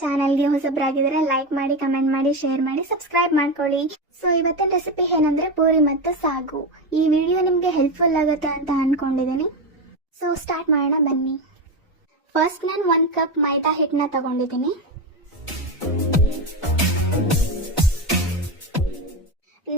ಚಾನೆಲ್ಗೆ ಹೊಸಬ್ರಾಗಿದ್ರೆ ಲೈಕ್ ಮಾಡಿ, ಕಮೆಂಟ್ ಮಾಡಿ, ಶೇರ್ ಮಾಡಿ, ಸಬ್ಸ್ಕ್ರೈಬ್ ಮಾಡ್ಕೊಳ್ಳಿ. ಸೊ ಇವತ್ತಿನ ರೆಸಿಪಿ ಏನಂದ್ರೆ ಪೂರಿ ಮತ್ತು ಸಾಗು. ಈ ವಿಡಿಯೋ ನಿಮಗೆ ಹೆಲ್ಪ್ಫುಲ್ ಆಗುತ್ತೆ ಅಂತ ಅನ್ಕೊಂಡಿದ್ದೀನಿ. ಸೊ ಸ್ಟಾರ್ಟ್ ಮಾಡೋಣ ಬನ್ನಿ. ಫಸ್ಟ್ ನಾನು 1 ಕಪ್ ಮೈದಾ ಹಿಟ್ಟನ್ನ ತಗೊಂಡಿದ್ದೀನಿ.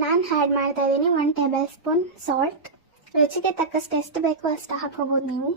ನಾನು ಆ್ಯಡ್ ಮಾಡ್ತಾ ಇದ್ದೀನಿ 1 ಟೇಬಲ್ ಸ್ಪೂನ್ ಸಾಲ್ಟ್. ರುಚಿಗೆ ತಕ್ಕಷ್ಟು ಎಷ್ಟು ಬೇಕೋ ಅಷ್ಟು ಹಾಕೋಬೋದು ನೀವು.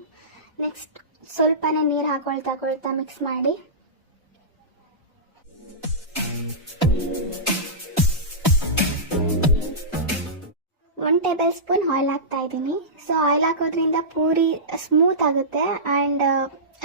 ನೆಕ್ಸ್ಟ್ ಸ್ವಲ್ಪನೇ ನೀರು ಹಾಕೊಳ್ತಾ ಮಿಕ್ಸ್ ಮಾಡಿ. ಒನ್ ಟೇಬಲ್ ಸ್ಪೂನ್ ಆಯಿಲ್ ಹಾಕ್ತಾ ಇದ್ದೀನಿ. ಸೊ ಆಯಿಲ್ ಹಾಕೋದ್ರಿಂದ ಪೂರಿ ಸ್ಮೂತ್ ಆಗುತ್ತೆ ಆ್ಯಂಡ್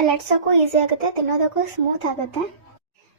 ಲಟ್ಸೋಕ್ಕೂ ಈಸಿ ಆಗುತ್ತೆ, ತಿನ್ನೋದಕ್ಕೂ ಸ್ಮೂತ್ ಆಗುತ್ತೆ.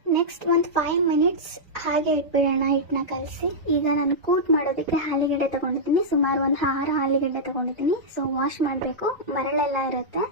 ನೆಕ್ಸ್ಟ್ ಒಂದು 5 ಮಿನಿಟ್ಸ್ ಹಾಗೆ ಇಟ್ಬಿಡೋಣ ಹಿಟ್ಟನ್ನ ಕಲಸಿ. ಈಗ ನಾನು ಕೂಟ್ ಮಾಡೋದಕ್ಕೆ ಆಲೂಗೆಡ್ಡೆ ತೊಗೊಂಡಿದ್ದೀನಿ. ಸುಮಾರು ಒಂದು 6 ಆಲೂಗೆಡ್ಡೆ ತೊಗೊಂಡಿದ್ದೀನಿ. ಸೊ ವಾಶ್ ಮಾಡಬೇಕು, ಮರಳೆಲ್ಲ ಇರುತ್ತೆ.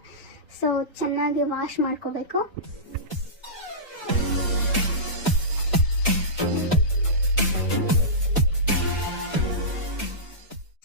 ಸೊ ಚೆನ್ನಾಗಿ ವಾಶ್ ಮಾಡ್ಕೋಬೇಕು.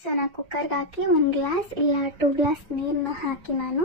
ಸೊ ನಾನು ಕುಕ್ಕರ್ಗೆ ಹಾಕಿ 1 ಗ್ಲಾಸ್ ಇಲ್ಲ 2 ಗ್ಲಾಸ್ ನೀರನ್ನ ಹಾಕಿ ನಾನು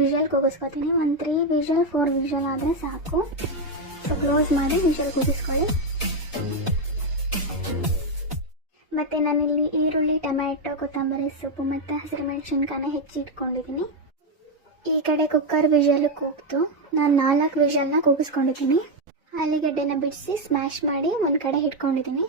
ವಿಷಲ್ ಕೂಗಿಸ್ಕೊತೀನಿ. 1 3 ವಿಷಲ್ 4 ವಿಷಲ್ ಆದರೆ ಸಾಕು. ಸೊ ಕ್ಲೋಸ್ ಮಾಡಿ ವಿಷಲ್ ಕೂಗಿಸ್ಕೊಳ್ಳಿ. ಮತ್ತು ನಾನಿಲ್ಲಿ ಈರುಳ್ಳಿ, ಟೊಮ್ಯಾಟೊ, ಕೊತ್ತಂಬರಿ ಸೊಪ್ಪು ಮತ್ತು ಹಸಿರುಮೆಣಸಿನ್ಕಾಯಿನ ಹೆಚ್ಚಿಟ್ಕೊಂಡಿದ್ದೀನಿ. ಈ ಕಡೆ ಕುಕ್ಕರ್ ವಿಷಲ್ ಕೂಗ್ತು. ನಾನು 4 ವಿಷಲ್ನ ಕೂಗಿಸ್ಕೊಂಡಿದ್ದೀನಿ. ಆಲೂಗಡ್ಡೆನ ಬಿಡಿಸಿ ಸ್ಮ್ಯಾಶ್ ಮಾಡಿ ಒಂದು ಕಡೆ ಇಟ್ಕೊಂಡಿದ್ದೀನಿ.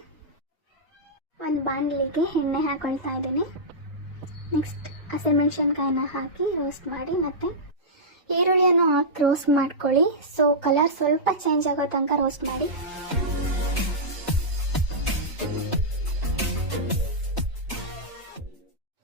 ಒಂದು ಬಾಣಲಿಗೆ ಎಣ್ಣೆ ಹಾಕೊಳ್ತಾ ಇದ್ದೀನಿ. ನೆಕ್ಸ್ಟ್ ಹಸಿರುಮೆಣಸಿನ್ಕಾಯಿನ ಹಾಕಿ ರೋಸ್ಟ್ ಮಾಡಿ, ಮತ್ತು ಈರುಳ್ಳಿಯನ್ನು ಹಾಕಿ ರೋಸ್ಟ್ ಮಾಡ್ಕೊಳ್ಳಿ. ಸೊ ಕಲರ್ ಸ್ವಲ್ಪ ಚೇಂಜ್ ಆಗೋ ತನಕ ರೋಸ್ಟ್ ಮಾಡಿ.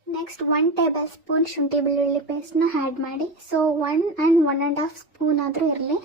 ನೆಕ್ಸ್ಟ್ 1 ಟೇಬಲ್ ಸ್ಪೂನ್ ಶುಂಠಿ ಬೆಳ್ಳುಳ್ಳಿ ಪೇಸ್ಟ್ನ ಆ್ಯಡ್ ಮಾಡಿ. ಸೊ 1 and 1.5 ಸ್ಪೂನ್ ಆದರೂ ಇರಲಿ.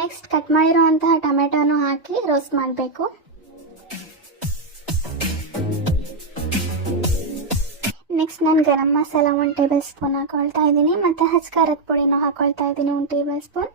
ನೆಕ್ಸ್ಟ್ ಕಟ್ ಮಾಡಿರೋಂತಹ ಟೊಮೆಟೊನು ಹಾಕಿ ರೋಸ್ಟ್ ಮಾಡಬೇಕು. ನೆಕ್ಸ್ಟ್ ನಾನು ಗರಂ ಮಸಾಲ 1 ಟೇಬಲ್ ಸ್ಪೂನ್ ಹಾಕೊಳ್ತಾ ಇದ್ದೀನಿ, ಮತ್ತು ಖಾರದ ಪುಡಿನೂ ಹಾಕೊಳ್ತಾ ಇದ್ದೀನಿ 1 ಟೇಬಲ್ ಸ್ಪೂನ್.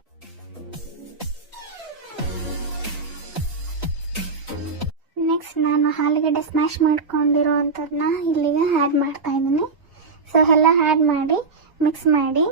ನೆಕ್ಸ್ಟ್ ನಾನು ಆಲೂಗಡ್ಡೆ ಸ್ಮ್ಯಾಶ್ ಮಾಡ್ಕೊಂಡಿರೋ ಅಂಥದ್ದನ್ನ ಇಲ್ಲಿಗೆ ಆ್ಯಡ್ ಮಾಡ್ತಾ ಇದ್ದೀನಿ. ಸೊ ಎಲ್ಲ ಆ್ಯಡ್ ಮಾಡಿ ಮಿಕ್ಸ್ ಮಾಡಿ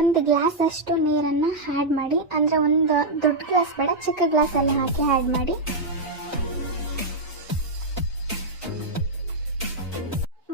1 ಗ್ಲಾಸ್ ಅಷ್ಟು ನೀರನ್ನು ಆ್ಯಡ್ ಮಾಡಿ. ಅಂದರೆ ಒಂದು ದೊಡ್ಡ ಗ್ಲಾಸ್ ಬೇಡ, ಚಿಕ್ಕ ಗ್ಲಾಸಲ್ಲಿ ಹಾಕಿ ಆ್ಯಡ್ ಮಾಡಿ.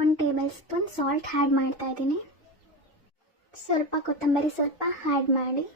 1 ಟೇಬಲ್ ಸ್ಪೂನ್ ಸಾಲ್ಟ್ ಆ್ಯಡ್ ಮಾಡ್ತಾ ಇದ್ದೀನಿ. ಸ್ವಲ್ಪ ಕೊತ್ತಂಬರಿ ಸ್ವಲ್ಪ ಆ್ಯಡ್ ಮಾಡಿ.